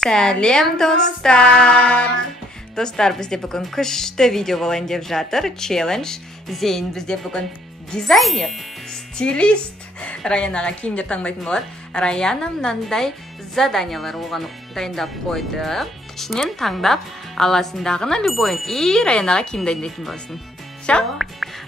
Сәлем достар! Достар, бізде бүгін күшті видео болайын деп жатыр. Челлендж. Зейін бізде бүгін дизайнер, стилист. Раянаға киімдер таңдайтын болады. Раяна мынандай заданиялар оған дайындап қойды. Ішінен таңдап аласындағына любойын. И Раянаға киім дайындайтын болсын. Все?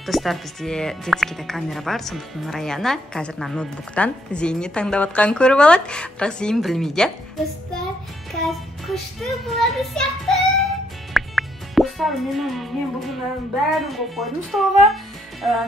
Достар, бізде детскийде камера бар, сондықтан Раяна қазір ноутбуктан Зейінне таңдап атқан көріп алады. Бірақ Зейін білмейді. Достар, қазір күшті болады сияқты. Достар, мен бүгін бәрін қойып қойдым столға.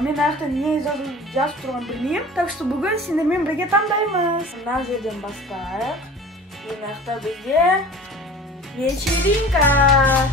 Мен аяқта не жазып тұрған білмеймін. Так что бүгін сендермен бірге таңдаймыз. Мына жерден бастайық. Ең аяқта бізде вечеринка.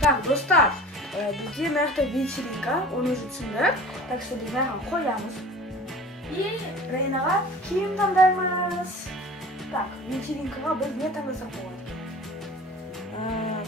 Так, достар, бізде мына жақта вечеринка, оны уже түсіндік. Так что біз мына қоямыз. И Раянаға киім таңдаймыз. Так, вечеринкаға біз не таңдасақ болады?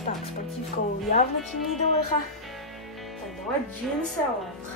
Так, спортивского явно кимейді ойға. Так, давай джинсы алайық.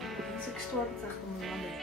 Джинсы күшті болатын сияқты мынандай.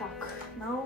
Так, мынау.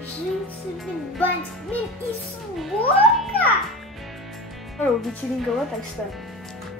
Джинсы мен бантик мен и футболка. Вечеринка ғой, так что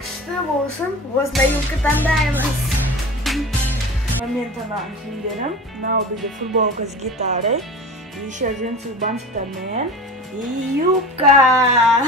күшті болсын, осындай юбка таңдаймыз. Мен таңдаған киімдерім, мынау бізде футболка с гитарой, еще джинсы бантиктармен и юбка.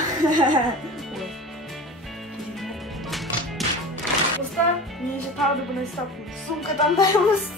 Достар, мен же тағы бұны істап сумка таңдаймыз.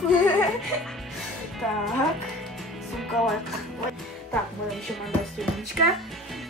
Так, сумка алайық. Так, бұны еще мынандай сумочка.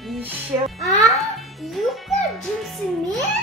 Еще... Юбка джинсы мен?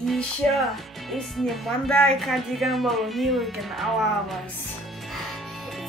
Еще, если мындай кардиган болу не мүмкін аламыз.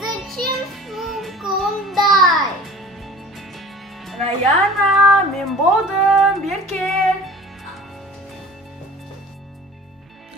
Зачем сумка ондай? Раяна, мен болдым, бер кел.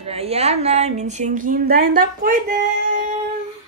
Раяна, мен сен киім дайындап қойдым.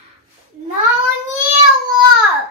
Мынау не ол?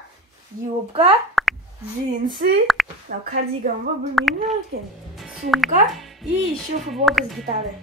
Юбка, джинсы, кардиган ба білмеймін екен. Сумка и еще футболка с гитарой.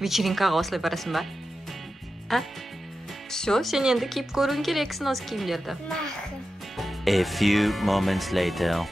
Вечеринкаға осылай барасың ба? Все, сен енді киіп көруің керексің осы киімдерді. A few moments later.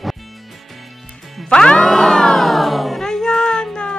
Вау! Раяна!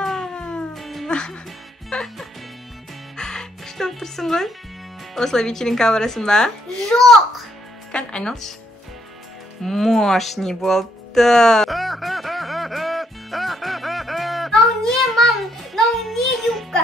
Күшті болып тұрсың ғой? Осылай вечеринкаға барасың ба? Жоқ. Кән, айналшы. Мощный болды. Юбка,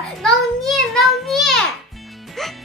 не.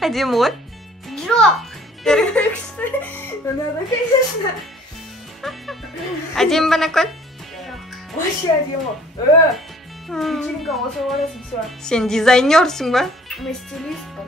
Әдемі ғой? Жоқ. Надо, конечно. Әдемі ба, Накөл? Вообще әдемі. Вечеринка осы барасың, все. Сен дизайнерсің ба? Мен стилистпін.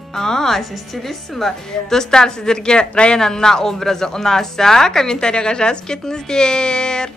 Сен стилистсің ба? Достар, сіздерге Раянаның образы ұнаса, комментарияға жазып кетіңіздер.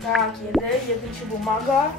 Так, енді екінші бумага.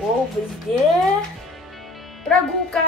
Ол бізде прогулка.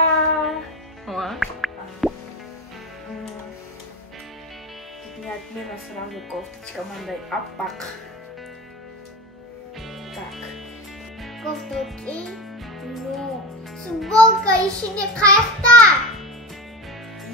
Тут не отмена сразу кофточка, мандай аппақ. Так. Кофта окей. Ну, футболка ішінде қаяқта?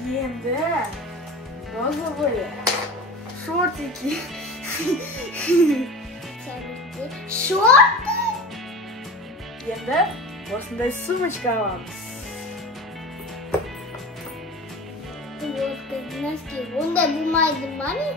Енді розовые шортики. Шорты? Енді осындай сумочка аламыз. Носки ондай болмайды ма не?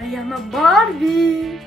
Раяна Барби.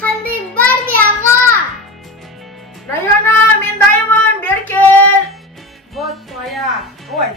Қандай Барби аға? Раяна, мен дайымын, бер кел. Вот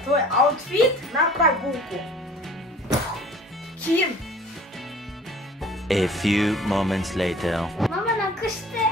твой аутфит на прогулку. Киім. A few moments later. Маманың күшті.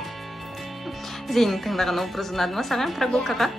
Зейнің таңдаған образы ұнады ма саған прогулкаға?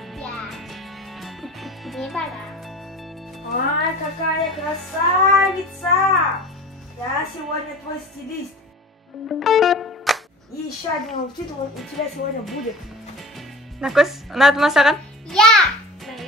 Не бара? Ай, какая красавица! Я сегодня твой стилист. И еще один аутфит у тебя сегодня будет. Накөз, ұнады ма саған?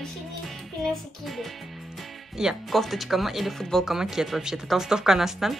Ішінде пенесі киді. Кофточка ма или футболка ма киет вообще-то, толстовканың астынан.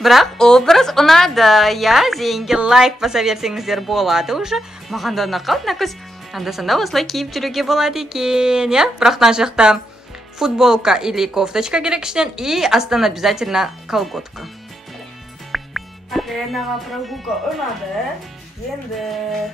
Бірақ образ ұнады. Зейінге лайк баса берсеңіздер болады уже. Маған да ұнап қалды. Накөз, Анда-санда осылай киіп жүруге болады екен, иә? Бірақ мына жақта футболка или кофточка керек іштен, и астынан обязательно колготка. Аренаға прогулка ұнады. Енді.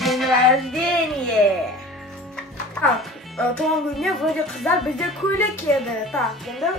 День рождения. Так, туған күніне вроде қыздар бізде көйлек киеді. Так, енді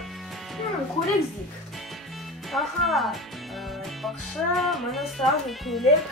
көйлек іздейік. Аха, бақшы, мені сразу көйлек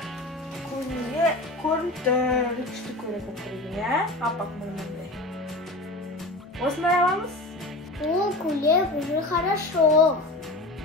көзімге көрініп тұр. Күшті көйлек болып тұрген, иә? Аппақ мынандай. Осындай аламыз? О, көйлек уже хорошо.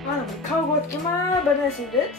Ана бір колготки ма, бір нәрсе бет.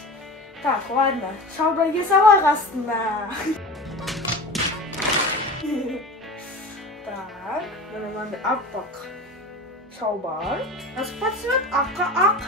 Так, ладно, шалбарға салайық астына. Так, мынандай аппақ шалбар. Насыпат свет, аққа ақ.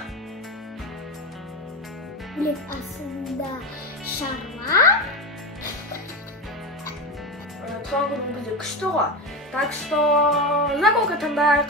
Көйлек астында шарма. Туған күнің бізде күшті ғой. Так что заколка таңдайық.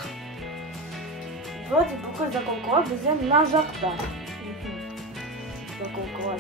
Вроде бүкіл заколкалар бізде мына жақта. Заколкалар.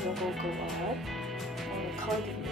Қалай деймін?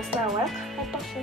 Осылай алайық, аппақшы.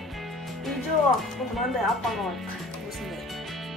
Жоқ, мынандай аппақ алайық. Осындай.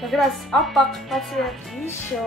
Как раз аппақ цвет. Еще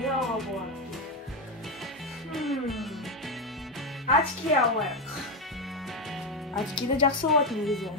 не алға болады. Очки алайық. Очки де жақсы болады негізі.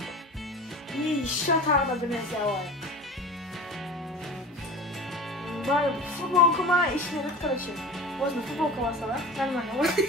И еще тағы да бір нәрсе алайық. Бай, футболка ма, ішіне рет, короче. Можно футболка алсалайық. Нормально болады.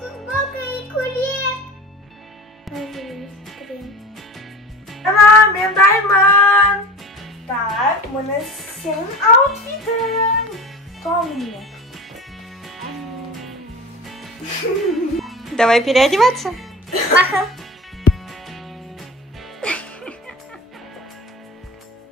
Футболка и көйлек. Ана, мен дайын. Так, міне сенің аутфитің. Туған күніне. Давай переодеваться.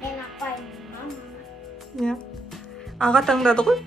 Мен апайым, мама. Иә. Аға таңдады ғой.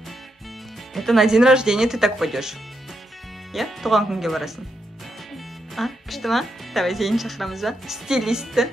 Это на день рождения ты так пойдешь. Иә? Туған күнге барасың. А, күшті ма? Давай Зейін шақырамыз ба? Стилисті.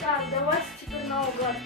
Так, давайте теперь наугад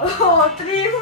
посмотрим.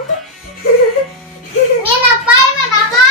Мен апаймын, аға.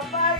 Апай.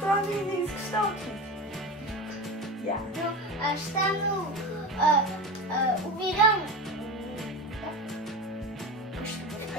Туған күнге негізі күшті аутфит. Я. Штаны уберем.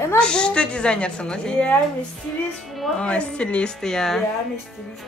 Күшті дизайнерсің ғой сен. Я, мен стилист. Ой, стилист, иә. Я, мен стилист.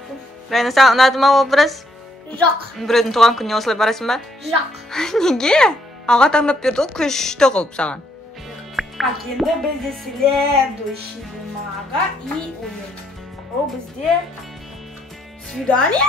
Райна, саған ұнады ма образ? Жоқ. Біреудің туған күніне осылай барасың ба? Жоқ. Неге? Аға таңдап берді ғой, күшті қылып саған. Так, енді бізде следующий бумага и умер. Ол бізде свидание?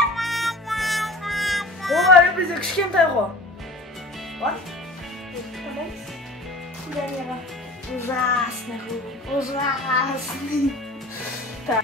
Ол әлі бізде кішкентай ғой. Вот. Свиданияға. Ужасный.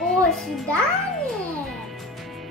О, свидание.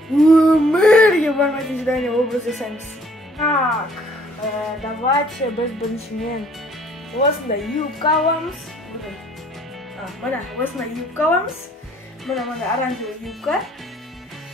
Өмірге бармайтын свидание образ жасаймыз. Так, давайте біз біріншімен осындай юбка аламыз. Мына осындай юбка аламыз. Мына оранжевый юбка.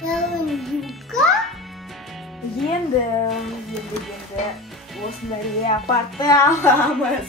Юбка? Енді осындай леопарды аламыз.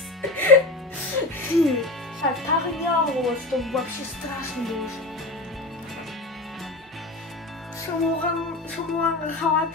Тағы не алуға, чтобы вообще страшно было. Шамуғанға халат.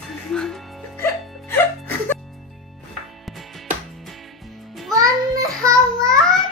Ванны халат?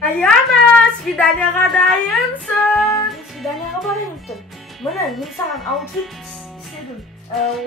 Аяна, свиданияға дайынсың. Свиданияға барайын тұр. Міне, мен саған аутфит істедім.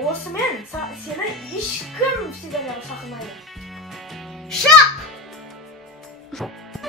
Осымен сені ешкім свиданияға шақырмайды. Шақ!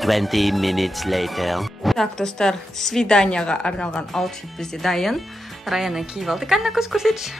20 minutes later. Так, достар, свиданияға арналған аутфит бізде дайын. Раяна киіп алды. Қанна көз көрсетші.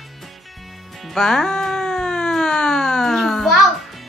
Вау,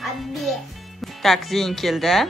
обед. Так, Зейін келді.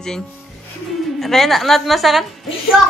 Зейін. Раяна, ұнады ма саған? Жоқ.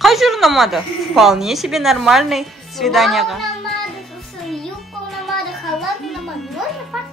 Қай жері ұнамады? Вполне себе нормальный свиданияға. Ұнамады, сосын юбка ұнамады, халат ұнамады. Можно пак?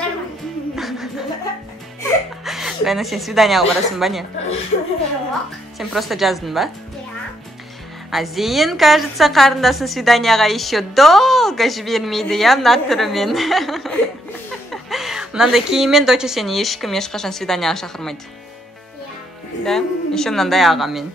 Нормально. Раяна, сен свиданияға барасың ба не? Жоқ. Сен просто жаздың ба? Я. А Зейін, кажется, қарындасын свиданияға еще долго жібермейді, я мына түрімен. Мынандай киіммен доча сені ешкім ешқашан свиданияға шақырмайды. Я. Да? Еще мындай ага мен.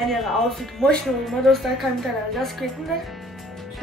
Әнеғі аутфит мощный болды ма достар, комментарияға жазып кетіңдер.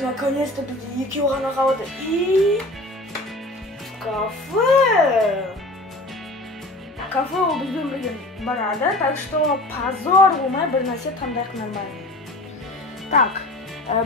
Наконец-то бізде екеу ғана қалды. И кафе. Кафе ол бізбен бірге барады, так что позор болмай бір нәрсе таңдай қылмаймын. Так,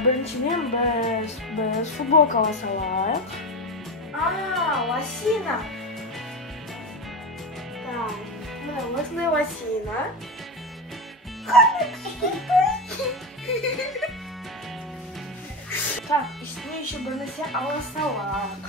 біріншіден біз футболкаға салайық. Лосина. Так, мына осындай лосина. Так, үстіне еще бір нәрсе ала салайық.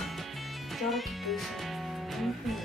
Жарық кетпесін.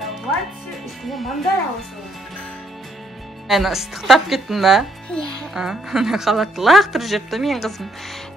Давайте үстіне мандай ала салайық. Әні ыстықтап кеттің ба? Иә. Халатты лақтырып жүріпті мен қызым.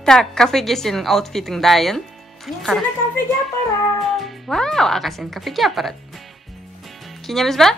Так, кафеге сенің аутфитің дайын. Мен сені кафеге апарам. Вау, аға сен кафеге апарады. Киінеміз ба?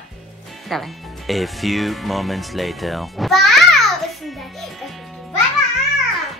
Давай. A few moments later. Вау, осындай кафеге барам.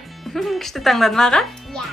Күшті таңдадым аға? Иә.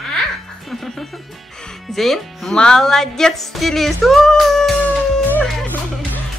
Зейін, молодец стилист.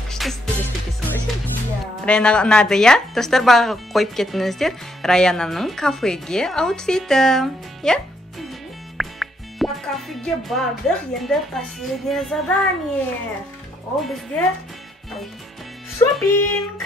Күшті стилист екесің ғой сен. Раяна ұнады, я? Достар баға қойып кеттіңіздер. Раянаның кафеге аутфиті. Я? Кафеге бардық, енді последнее задание. Ол бізде шопинг.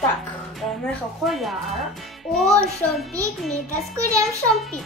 Так, нахал қояр. О, шомпик, мен тас көрем шомпик.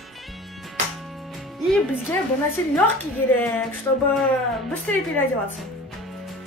И бізге бір нәрсе легкий керек, чтобы быстрее переодеваться.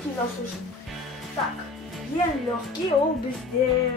Кизал, слушай. Так, ең легкий, ол бізде.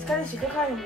Скажите, какая-нибудь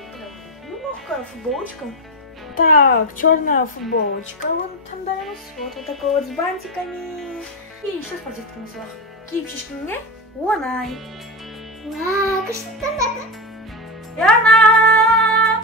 легкая футболочка. Так, черная футболочка, вон там даёмся. Вот такой вот с бантиками. И еще с пакетками сверху. Кипчишки мне? Онай. Күшті таңдады. Яна!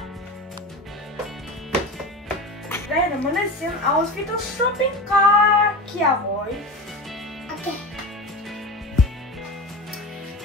Райана, мұны сен аутфитті шопингқа кие ғой. Окей.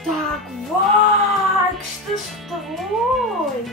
Так, вай, күшті шықты ғой.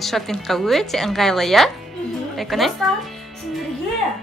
Шопингқа өте ыңғайлы, я? Эконе? Достар, сендерге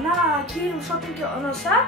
на киім шопингке ұнаса,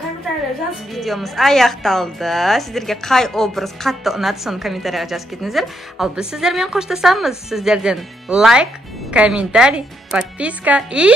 комментария жазып Видеомыз аяқталды. Сіздерге қай образ қатты ұнады, соны комментарияға жазып кетіңіздер. Ал біз сіздермен қоштасамыз. Сіздерден лайк, комментарий, подписка и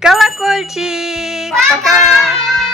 колокольчик. Пока!